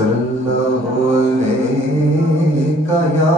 सल्लल्लाहु अलैका या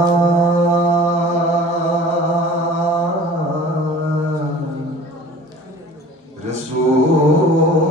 रसूल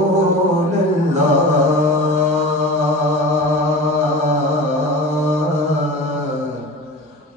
अल्लाह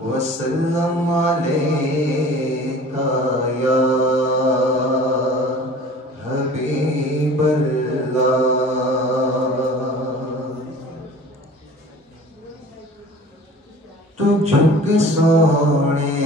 वसल्लम अलैका या हबीब अल्लाह। तू झुक सोने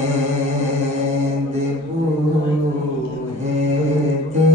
दे बूहे ते,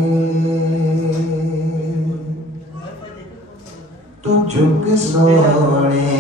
तू झुक सोने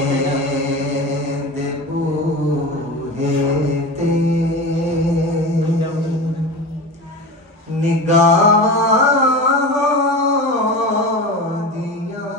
दे बूहे ते, निगाहां दिया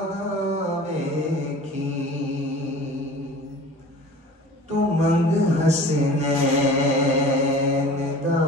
वेखी, तू मंग हसनैन दा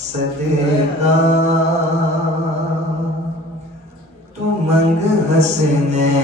सदका, तू मंग हसनैन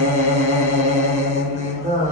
दा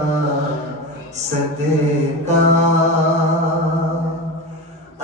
सदका,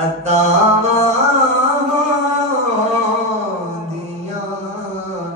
अतावां दिया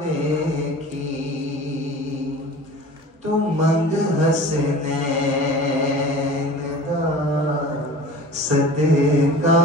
वेखी, तू मंग हसनैन दा सदका,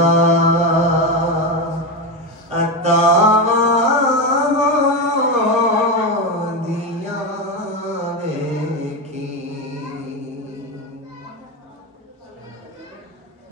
अतावां दिया वेखी।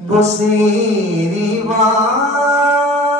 बुसीरी वांग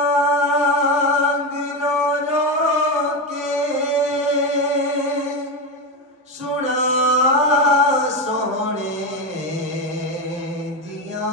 रो रो के सुना सोहणे दिया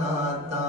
नाता,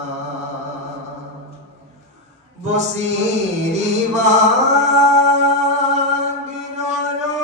बुसीरी वांग रो रो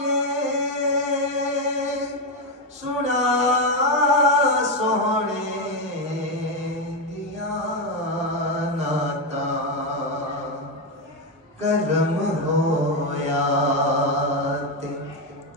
के सुना सोहणे दिया नाता, करम होया ते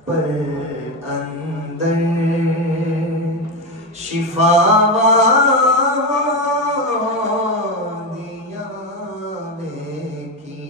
पर अंदर शिफावा दिया वेखी,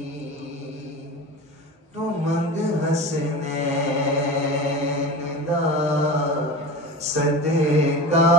तू मंग हसनैन दा सदका,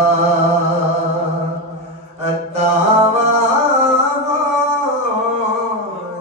अतावां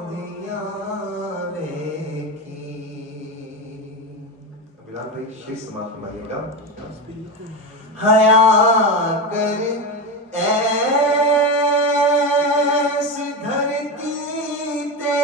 दिया वेखी। बिलाल भाई शेर समाप्त फरमाइएगा। हया कर ऐस धरती ते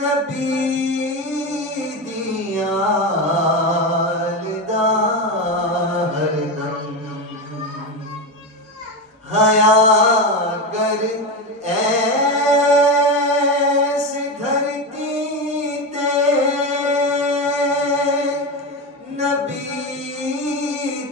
नबी दिया हया कर ऐस धरती ते नबी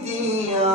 दिया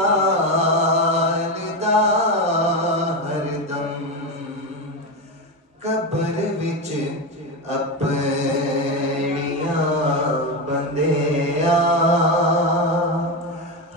हरदम, कबर विच अपनिया बंदिया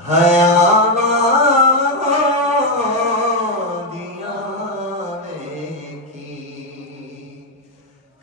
हया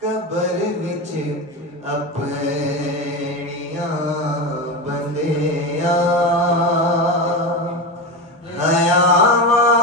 कबर विच अपनिया बंदिया हयावां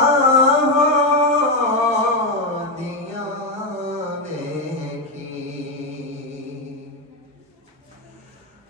दिया वेखी।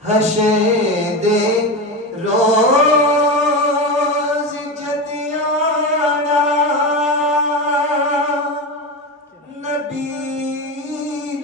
हशर दे रोज जतियाना नबी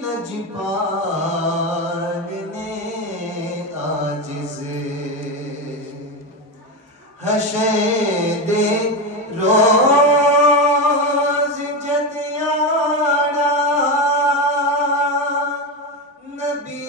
लजपाल ने आजिज़, हशर दे रोज जतियाना नबी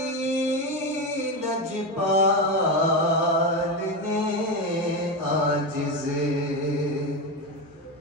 लजपाल ने आजिज़,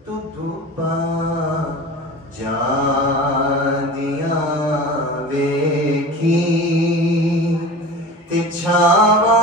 तू धूपा जान दिया वेखी। छावा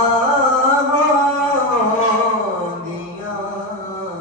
होंदियां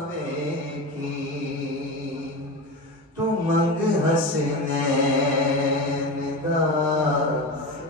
वेखी तू मंग हसनैन दा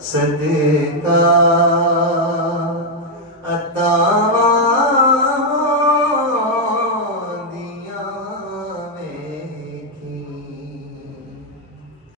सदका